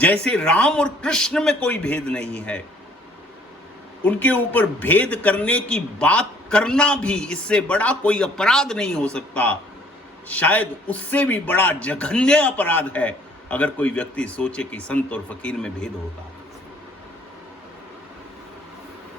जैसे राम और कृष्ण में कोई भेद नहीं है, उनके ऊपर भेद करने की बात करना भी इससे बड़ा कोई अपराध नहीं हो सकता। शायद उससे भी बड़ा जघन्य अपराध है अगर कोई व्यक्ति सोचे कि संत और फकीर में भेद होता।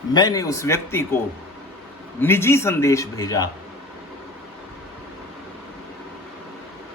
मैंने उस व्यक्ति को निजी संदेश भेजा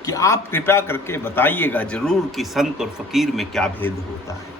कि आप कृपया करके बताइएगा जरूर कि संत और फकीर में क्या भेद होता है।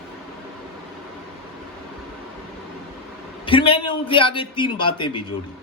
फिर मैंने उनके आगे 3 बातें भी जोड़ी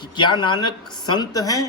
कि क्या नानक संत हैं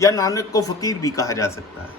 या नानक को फकीर भी कहा जा सकता है,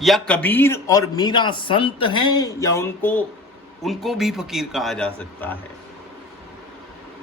या कबीर और मीरा संत हैं या उनको भी फकीर कहा जा सकता है,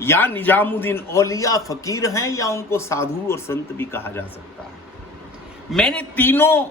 या निजामुद्दीन औलिया फकीर हैं या उनको साधु और संत भी कहा जा सकता है। मैंने तीनों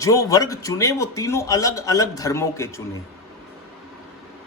जो वर्ग चुने वो तीनों अलग अलग धर्मों के चुने।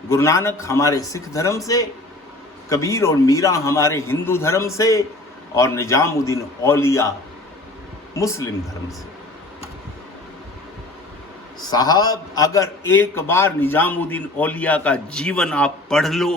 गुरु नानक हमारे सिख धर्म से, कबीर और मीरा हमारे हिंदू धर्म से, और निजामुद्दीन औलिया मुस्लिम धर्म से। साहब, अगर एक बार निजामुद्दीन औलिया का जीवन आप पढ़ लो,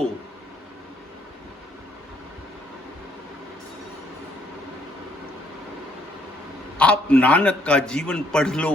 आप नानक का जीवन पढ़ लो,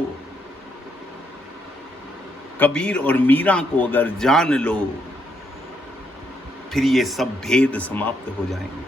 कबीर और मीरा को अगर जान लो, फिर ये सब भेद समाप्त हो जाएंगे।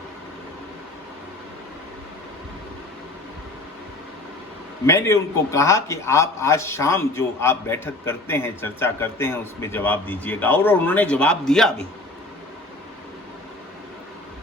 मैंने उनको कहा कि आप आज शाम जो आप बैठक करते हैं, चर्चा करते हैं, उसमें जवाब दीजिएगा, और उन्होंने जवाब दिया भी।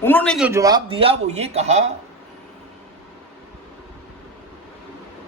उन्होंने जो जवाब दिया वो ये कहा,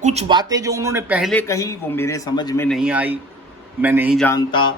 कुछ बातें जो उन्होंने पहले कही वो मेरे समझ में नहीं आई, मैं नहीं जानता,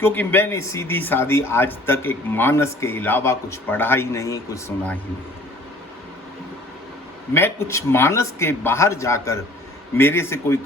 क्योंकि मैंने सीधी सादी आज तक एक मानस के अलावा कुछ पढ़ा ही नहीं, कुछ सुना ही नहीं। मैं कुछ मानस के बाहर जाकर मेरे से कोई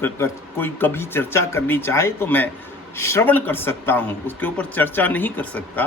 कभी चर्चा करनी चाहे तो मैं श्रवण कर सकता हूं, उसके ऊपर चर्चा नहीं कर सकता,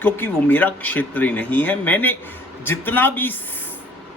क्योंकि वो मेरा क्षेत्र ही नहीं है। मैंने जितना भी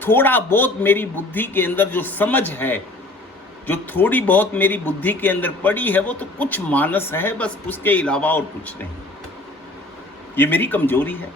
थोड़ा बहुत मेरी बुद्धि के अंदर जो समझ है, जो थोड़ी बहुत मेरी बुद्धि के अंदर पड़ी है, वो तो कुछ मानस है, बस उसके अलावा और कुछ नहीं। ये मेरी कमजोरी है।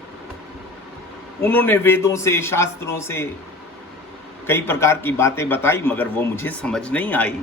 उन्होंने वेदों से, शास्त्रों से कई प्रकार की बातें बताई, मगर वो मुझे समझ नहीं आई।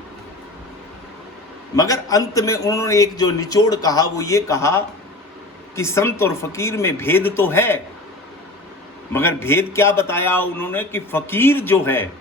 मगर अंत में उन्होंने एक जो निचोड़ कहा वो ये कहा कि संत और फकीर में भेद तो है, मगर भेद क्या बताया उन्होंने कि फकीर जो है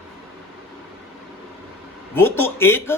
वो तो एक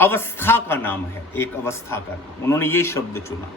अवस्था का नाम है, एक अवस्था का नाम। उन्होंने ये शब्द चुना।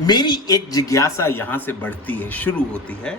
मेरी एक जिज्ञासा यहां से बढ़ती है, शुरू होती है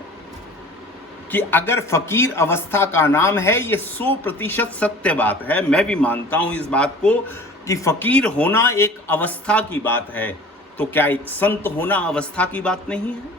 कि अगर फकीर अवस्था का नाम है, ये 100% सत्य बात है, मैं भी मानता हूं इस बात को कि फकीर होना एक अवस्था की बात है, तो क्या एक संत होना अवस्था की बात नहीं है?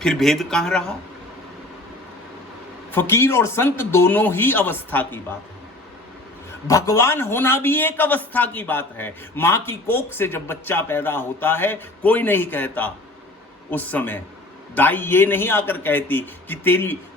फिर भेद कहां रहा? फकीर और संत दोनों ही अवस्था की बात है। भगवान होना भी एक अवस्था की बात है। मां की कोख से जब बच्चा पैदा होता है, कोई नहीं कहता उस समय, दाई ये नहीं आकर कहती कि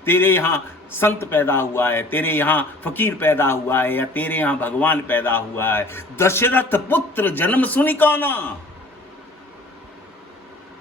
तेरे यहां संत पैदा हुआ है, तेरे यहां फकीर पैदा हुआ है, या तेरे यहां भगवान पैदा हुआ है। दशरथ पुत्र जन्म सुनिकाना।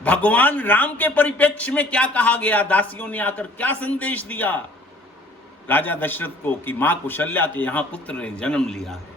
भगवान राम के परिप्रेक्ष्य में क्या कहा गया? दासियों ने आकर क्या संदेश दिया राजा दशरथ को कि मां कौशल्या के यहां पुत्र ने जन्म लिया है,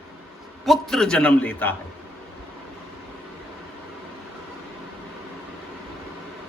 पुत्र जन्म लेता है।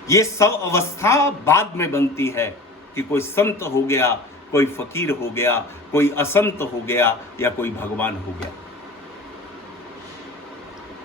ये सब अवस्था बाद में बनती है कि कोई संत हो गया, कोई फकीर हो गया, कोई असंत हो गया, या कोई भगवान हो गया।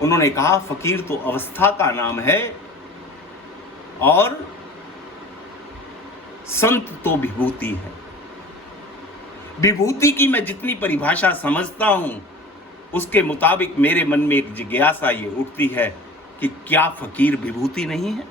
उन्होंने कहा फकीर तो अवस्था का नाम है और संत तो विभूति है। विभूति की मैं जितनी परिभाषा समझता हूं, उसके मुताबिक मेरे मन में एक जिज्ञासा ये उठती है कि क्या फकीर विभूति नहीं है?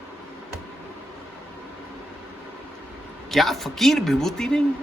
क्या फकीर विभूति नहीं है?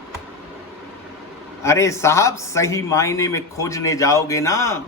अरे साहब, सही मायने में खोजने जाओगे ना,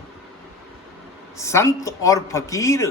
संत और फकीर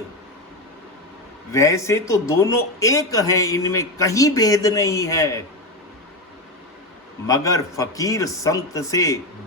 वैसे तो दोनों एक हैं, इनमें कहीं भेद नहीं है, मगर फकीर संत से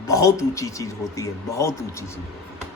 बहुत ऊंची चीज होती है, बहुत ऊंची चीज होती है।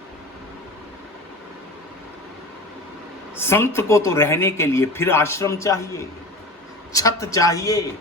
संत को तो रहने के लिए फिर आश्रम चाहिए, छत चाहिए,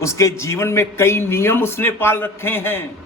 उसके जीवन में कई नियम उसने पाल रखे हैं,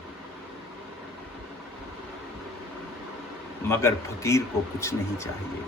मगर फकीर को कुछ नहीं चाहिए।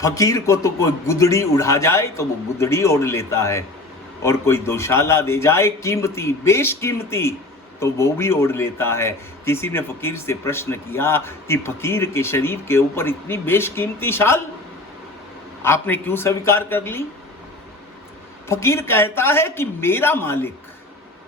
फकीर को तो कोई गुदड़ी उड़ा जाए तो वो गुदड़ी ओढ़ लेता है, और कोई दोशाला दे जाए कीमती बेशकीमती तो वो भी ओढ़ लेता है। किसी ने फकीर से प्रश्न किया कि फकीर के शरीर के ऊपर इतनी बेशकीमती शाल आपने क्यों स्वीकार कर ली? फकीर कहता है कि मेरा मालिक,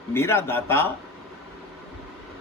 मेरा दाता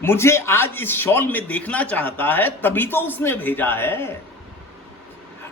मुझे आज इस शॉल में देखना चाहता है, तभी तो उसने भेजा है।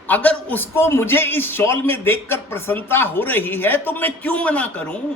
अगर उसको मुझे इस शॉल में देखकर प्रसन्नता हो रही है तो मैं क्यों मना करूं?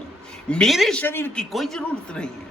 मेरे शरीर की कोई जरूरत नहीं है,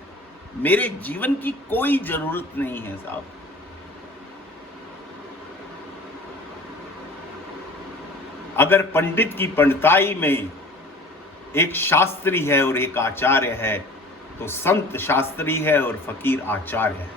मेरे जीवन की कोई जरूरत नहीं है साहब। अगर पंडित की पंडिताई में एक शास्त्री है और एक आचार्य है, तो संत शास्त्री है और फकीर आचार्य है।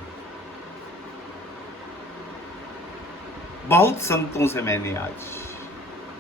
बहुत संतों से मैंने आज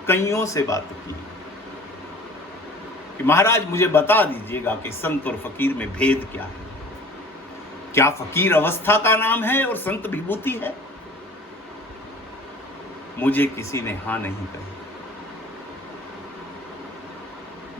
कईयों से बात की कि महाराज मुझे बता दीजिएगा कि संत और फकीर में भेद क्या है। क्या फकीर अवस्था का नाम है और संत विभूति है? मुझे किसी ने हां नहीं कही।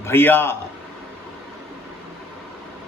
भैया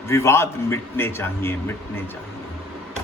विवाद मिटने चाहिए, मिटने चाहिए।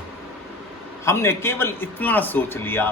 हमने केवल इतना सोच लिया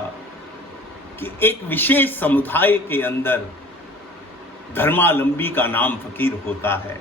कि एक विशेष समुदाय के अंदर धर्मावलंबी का नाम फकीर होता है,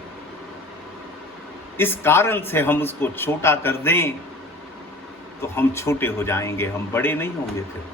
इस कारण से हम उसको छोटा कर दें तो हम छोटे हो जाएंगे, हम बड़े नहीं होंगे। फिर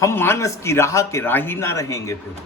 हम मानस की राह के राही ना रहेंगे। फिर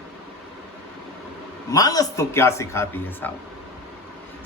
मानस तो क्या सिखाती है साहब?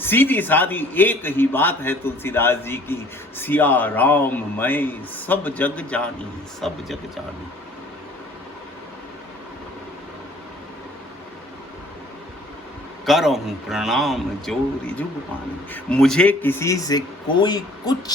सीधी सादी एक ही बात है तुलसीदास जी की, सिया राम मैं सब जग जानी, सब जग जानी। करहूं प्रणाम जोरी जुग पानी। मुझे किसी से कोई कुछ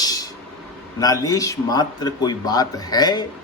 नालेश मात्र कोई बात है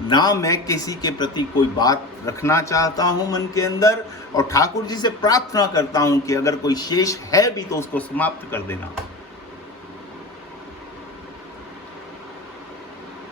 ना, मैं किसी के प्रति कोई बात रखना चाहता हूं मन के अंदर, और ठाकुर जी से प्रार्थना करता हूं कि अगर कोई शेष है भी तो उसको समाप्त कर देना।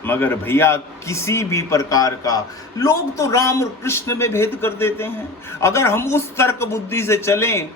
मगर भैया किसी भी प्रकार का, लोग तो राम और कृष्ण में भेद कर देते हैं। अगर हम उस तर्क बुद्धि से चलें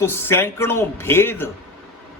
तो सैकड़ों भेद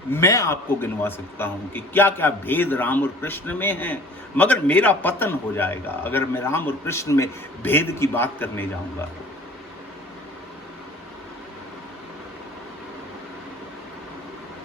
मैं आपको गिनवा सकता हूं कि क्या क्या भेद राम और कृष्ण में हैं, मगर मेरा पतन हो जाएगा अगर मैं राम और कृष्ण में भेद की बात करने जाऊंगा।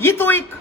ये तो एक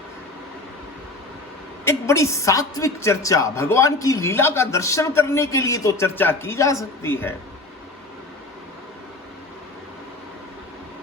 बड़ी सात्विक चर्चा, भगवान की लीला का दर्शन करने के लिए तो चर्चा की जा सकती है,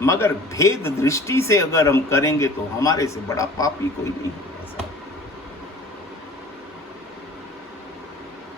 मगर भेद दृष्टि से अगर हम करेंगे तो हमारे से बड़ा पापी कोई नहीं होगा साहब।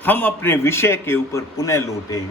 हम अपने विषय के ऊपर पुनः लौटें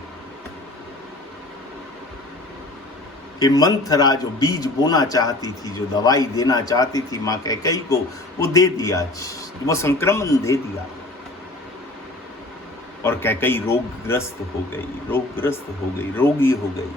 कि मंथरा जो बीज बोना चाहती थी, जो दवाई देना चाहती थी मां कैकेयी को, वो दे दिया, वो संक्रमण दे दिया और कैकेयी रोगग्रस्त हो गई, रोगग्रस्त हो गई, रोगी हो गई।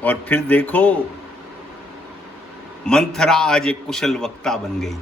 और फिर देखो मंथरा आज एक कुशल वक्ता बन गई,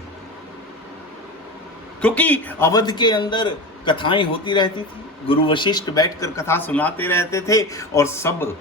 क्योंकि अवध के अंदर कथाएं होती रहती थी, गुरु वशिष्ठ बैठकर कथा सुनाते रहते थे और सब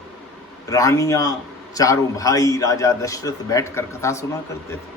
रानियां, चारों भाई, राजा दशरथ बैठकर कथा सुना करते थे।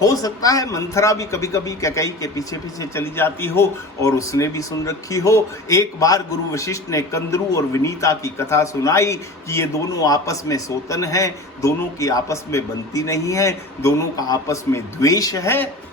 हो सकता है मंथरा भी कभी कभी कैकेयी के पीछे पीछे चली जाती हो और उसने भी सुन रखी हो। एक बार गुरु वशिष्ठ ने कंदरू और विनीता की कथा सुनाई कि ये दोनों आपस में सोतन हैं, दोनों की आपस में बनती नहीं है, दोनों का आपस में द्वेष है।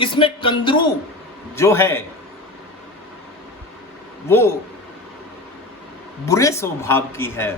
इसमें कंदरू जो है वो बुरे स्वभाव की है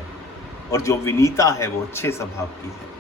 और जो विनीता है वो अच्छे स्वभाव की है।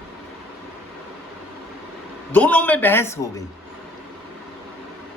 दोनों में बहस हो गई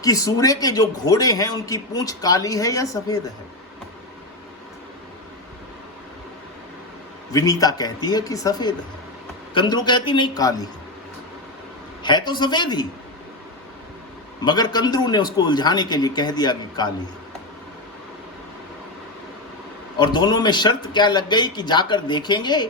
कि सूर्य के जो घोड़े हैं उनकी पूंछ काली है या सफेद है। विनीता कहती है कि सफेद है, कंदरू कहती नहीं काली है तो सफेद ही, मगर कंदरू ने उसको उलझाने के लिए कह दिया कि काली है। और दोनों में शर्त क्या लग गई कि जाकर देखेंगे,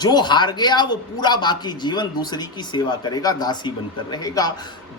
जो हार गया वो पूरा बाकी जीवन दूसरी की सेवा करेगा, दासी बनकर रहेगा।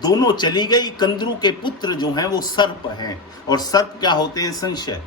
दोनों चली गई। कंदरू के पुत्र जो हैं वो सर्प हैं, और सर्प क्या होते हैं? संशय।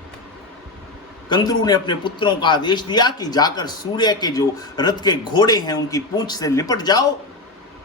कंदरू ने अपने पुत्रों को आदेश दिया कि जाकर सूर्य के जो रथ के घोड़े हैं उनकी पूंछ से लिपट जाओ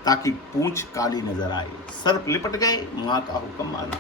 ताकि पूंछ काली नजर आए। सर्प लिपट गए, मां का हुक्म माना।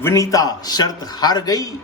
विनीता शर्त हार गई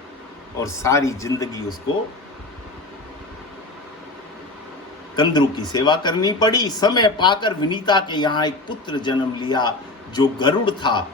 और सारी जिंदगी उसको कंदरू की सेवा करनी पड़ी। समय पाकर विनीता के यहां एक पुत्र जन्म लिया जो गरुड़ था,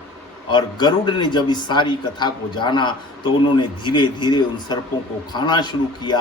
और गरुड़ ने जब इस सारी कथा को जाना तो उन्होंने धीरे धीरे उन सर्पों को खाना शुरू किया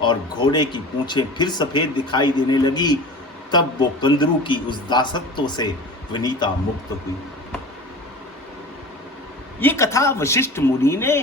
और घोड़े की पूंछें फिर सफेद दिखाई देने लगी। तब वो कंदरू की उस दासत्व से विनीता मुक्त हुई। ये कथा वशिष्ठ मुनि ने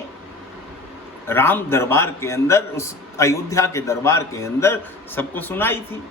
राम दरबार के अंदर, उस अयोध्या के दरबार के अंदर सबको सुनाई थी।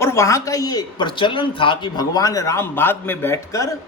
और वहां का ये प्रचलन था कि भगवान राम बाद में बैठकर,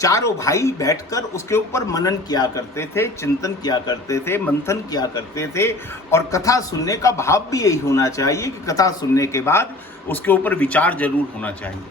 चारों भाई बैठकर उसके ऊपर मनन किया करते थे, चिंतन किया करते थे, मंथन किया करते थे। और कथा सुनने का भाव भी यही होना चाहिए कि कथा सुनने के बाद उसके ऊपर विचार जरूर होना चाहिए।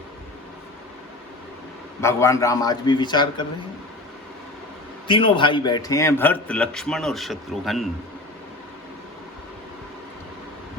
भगवान राम आज भी विचार कर रहे हैं। तीनों भाई बैठे हैं, भरत, लक्ष्मण और शत्रुघ्न।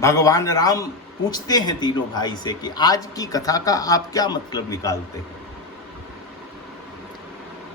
भगवान राम पूछते हैं तीनों भाई से कि आज की कथा का आप क्या मतलब निकालते हैं।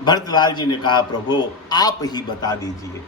भरतलाल जी ने कहा, प्रभु आप ही बता दीजिए।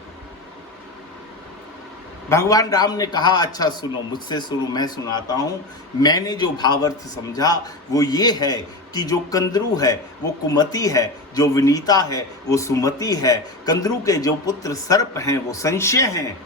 भगवान राम ने कहा, अच्छा सुनो, मुझसे सुनो, मैं सुनाता हूं। मैंने जो भावार्थ समझा वो ये है कि जो कंदरू है वो कुमति है, जो विनीता है वो सुमति है। कंदरू के जो पुत्र सर्प हैं वो संशय हैं,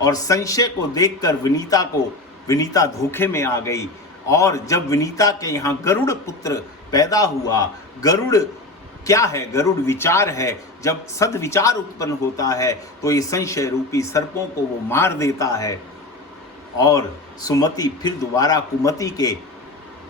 और संशय को देखकर विनीता धोखे में आ गई। और जब विनीता के यहाँ गरुड़ पुत्र पैदा हुआ, गरुड़ क्या है? गरुड़ विचार है। जब सद्विचार उत्पन्न होता है तो ये संशय रूपी सर्पों को वो मार देता है, और सुमति फिर दोबारा कुमति के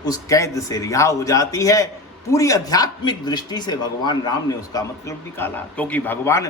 उस कैद से रिहा हो जाती है। पूरी आध्यात्मिक दृष्टि से भगवान राम ने उसका मतलब निकाला, क्योंकि भगवान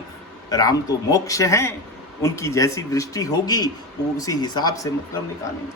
राम तो मोक्ष हैं, उनकी जैसी दृष्टि होगी वो उसी हिसाब से मतलब निकालेंगे।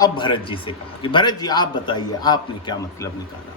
अब भरत जी से कहा कि भरत जी आप बताइए, आपने क्या मतलब निकाला।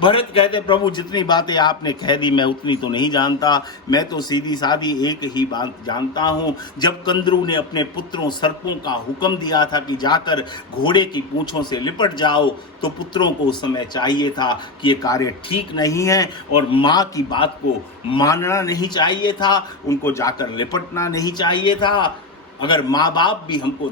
भरत कहते, प्रभु जितनी बातें आपने कह दी मैं उतनी तो नहीं जानता। मैं तो सीधी सादी एक ही बात जानता हूं। जब कंदरू ने अपने पुत्रों सर्पों का हुक्म दिया था कि जाकर घोड़े की पूंछों से लिपट जाओ, तो पुत्रों को उस समय चाहिए था कि ये कार्य ठीक नहीं है, और माँ की बात को मानना नहीं चाहिए था, उनको जाकर लिपटना नहीं चाहिए था। अगर माँ बाप भी हमको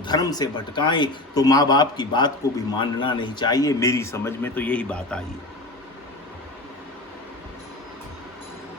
धर्म से भटकाएं तो माँ बाप की बात को भी मानना नहीं चाहिए। मेरी समझ में तो यही बात आई है।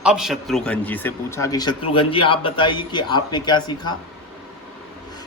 अब शत्रुघ्न जी से पूछा कि शत्रुघ्न जी आप बताइए कि आपने क्या सीखा।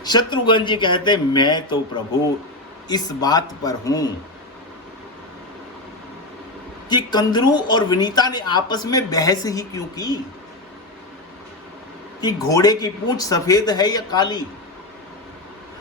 शत्रुघ्न जी कहते, मैं तो प्रभु इस बात पर हूं कि कंदरू और विनीता ने आपस में बहस ही क्यों की कि घोड़े की पूंछ सफेद है या काली।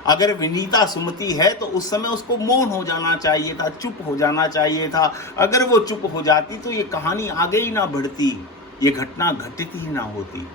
अगर विनीता सुमति है तो उस समय उसको मौन हो जाना चाहिए था, चुप हो जाना चाहिए था। अगर वो चुप हो जाती तो ये कहानी आगे ही ना बढ़ती, ये घटना घटित ही ना होती।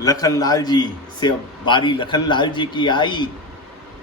लखनलाल जी से बारी लखनलाल जी की आई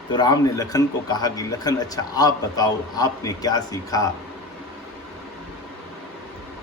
तो राम ने लखन को कहा कि लखन अच्छा आप बताओ आपने क्या सीखा।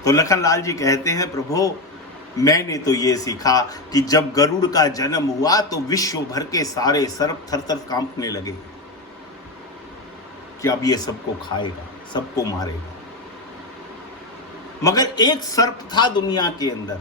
तो लखनलाल जी कहते हैं, प्रभु मैंने तो ये सीखा कि जब गरुड़ का जन्म हुआ तो विश्व भर के सारे सर्प थर-थर कांपने लगे कि अब ये सबको खाएगा, सबको मारेगा। मगर एक सर्प था दुनिया के अंदर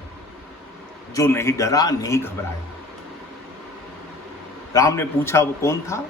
जो नहीं डरा, नहीं घबराया। राम ने पूछा वो कौन था?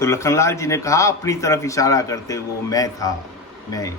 तो लखनलाल जी ने कहा अपनी तरफ इशारा करते, वो मैं था, मैं।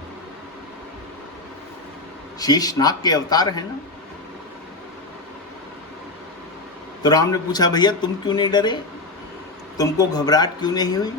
शेषनाग के अवतार है ना। तो राम ने पूछा भैया तुम क्यों नहीं डरे, तुमको घबराहट क्यों नहीं हुई?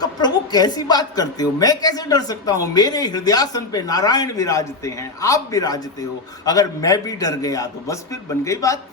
तो प्रभु कैसी बात करते हो, मैं कैसे डर सकता हूं? मेरे हृदयासन पे नारायण विराजते हैं, आप विराजते हो। अगर मैं भी डर गया तो बस फिर बन गई बात।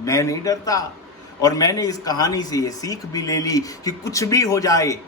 मैं नहीं डरता। और मैंने इस कहानी से ये सीख भी ले ली कि कुछ भी हो जाए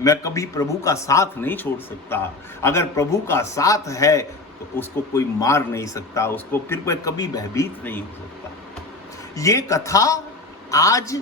मैं कभी प्रभु का साथ नहीं छोड़ सकता। अगर प्रभु का साथ है तो उसको कोई मार नहीं सकता, उसको फिर कोई कभी भयभीत नहीं हो सकता। ये कथा आज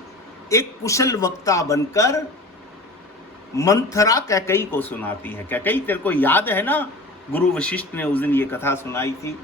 एक कुशल वक्ता बनकर मंथरा कैकई को सुनाती है। कैकई, तेरे को याद है ना, गुरु वशिष्ठ ने उस दिन ये कथा सुनाई थी।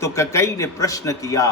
तो कैकई ने प्रश्न किया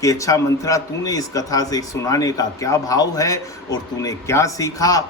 कि अच्छा मंथरा, तूने इस कथा से सुनाने का क्या भाव है और तूने क्या सीखा?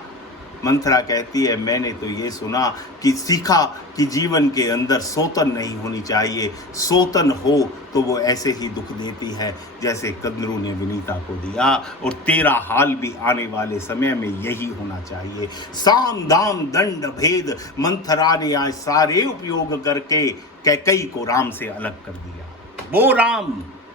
मंथरा कहती है, मैंने तो ये सुना कि सीखा कि जीवन के अंदर सोतन नहीं होनी चाहिए। सोतन हो तो वो ऐसे ही दुख देती है जैसे कंदरू ने विनीता को दिया, और तेरा हाल भी आने वाले समय में यही होना चाहिए। साम दाम दंड भेद मंथरा ने आज सारे उपयोग करके कैकई को राम से अलग कर दिया। वो राम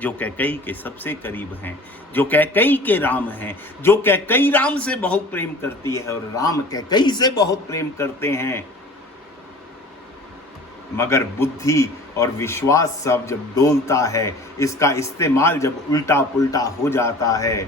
जो कैकई के सबसे करीब हैं, जो कैकई के राम हैं, जो कैकई राम से बहुत प्रेम करती है और राम कैकई से बहुत प्रेम करते हैं, मगर बुद्धि और विश्वास सब जब डोलता है, इसका इस्तेमाल जब उल्टा पुल्टा हो जाता है,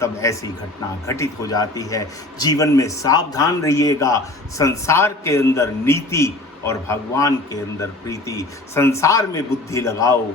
तब ऐसी घटना घटित हो जाती है। जीवन में सावधान रहिएगा। संसार के अंदर नीति और भगवान के अंदर प्रीति। संसार में बुद्धि लगाओ,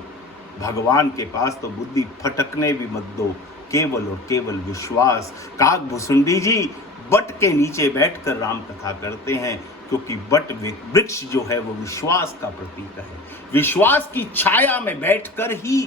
भगवान के पास तो बुद्धि फटकने भी मत दो। केवल और केवल विश्वास। काग भुसुंडी जी बट के नीचे बैठकर राम कथा करते हैं, क्योंकि बट वृक्ष जो है वो विश्वास का प्रतीक है। विश्वास की छाया में बैठकर ही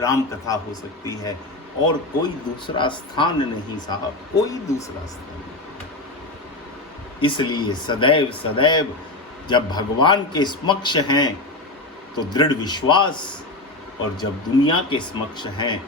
राम कथा हो सकती है, और कोई दूसरा स्थान नहीं साहब, कोई दूसरा स्थान नहीं। इसलिए सदैव सदैव जब भगवान के समक्ष हैं तो दृढ़ विश्वास, और जब दुनिया के समक्ष हैं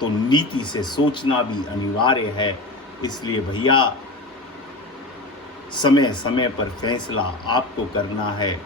तो नीति से सोचना भी अनिवार्य है। इसलिए भैया, समय समय पर फैसला आपको करना है,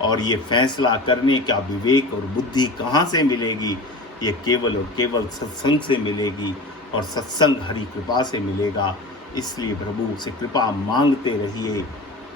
और ये फैसला करने का विवेक और बुद्धि कहाँ से मिलेगी? ये केवल और केवल सत्संग से मिलेगी, और सत्संग हरि कृपा से मिलेगा। इसलिए प्रभु से कृपा मांगते रहिए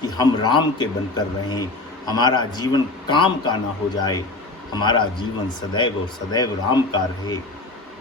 कि हम राम के बनकर रहें, हमारा जीवन काम का ना हो जाए, हमारा जीवन सदैव और सदैव राम का रहे।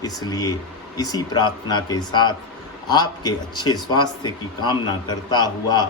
इसलिए इसी प्रार्थना के साथ आपके अच्छे स्वास्थ्य की कामना करता हुआ,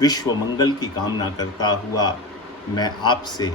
विश्व मंगल की कामना करता हुआ, मैं आपसे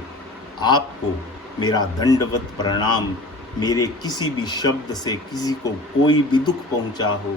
आपको मेरा दंडवत प्रणाम। मेरे किसी भी शब्द से किसी को कोई भी दुख पहुंचा हो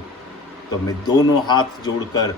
तो मैं दोनों हाथ जोड़कर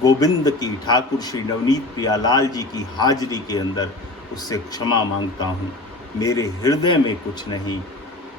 गोविंद की, ठाकुर श्री नवनीत प्रियालाल जी की हाजिरी के अंदर उससे क्षमा मांगता हूँ। मेरे हृदय में कुछ नहीं,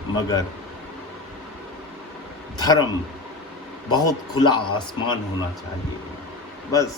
मगर धर्म बहुत खुला आसमान होना चाहिए। बस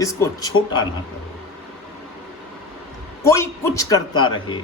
इसको छोटा ना करो। कोई कुछ करता रहे,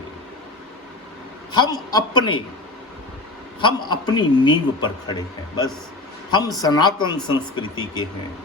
हम अपनी नींव पर खड़े हैं। बस हम सनातन संस्कृति के हैं,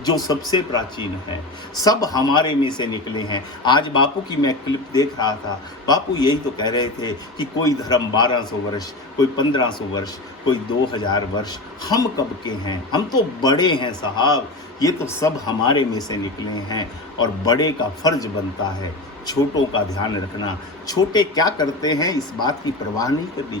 जो सबसे प्राचीन है। सब हमारे में से निकले हैं। आज बापू की मैं क्लिप देख रहा था, बापू यही तो कह रहे थे कि कोई धर्म 1200 वर्ष, कोई 1500 वर्ष, कोई 2000 वर्ष। हम कब के हैं? हम तो बड़े हैं साहब। ये तो सब हमारे में से निकले हैं, और बड़े का फर्ज बनता है छोटों का ध्यान रखना। छोटे क्या करते हैं इस बात की परवाह नहीं करनी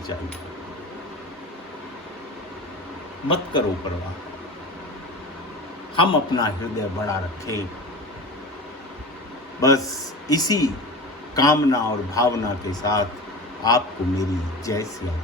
चाहिए। मत करो परवाह, हम अपना हृदय बड़ा रखें। बस इसी कामना और भावना के साथ आपको मेरी जय श्री राम।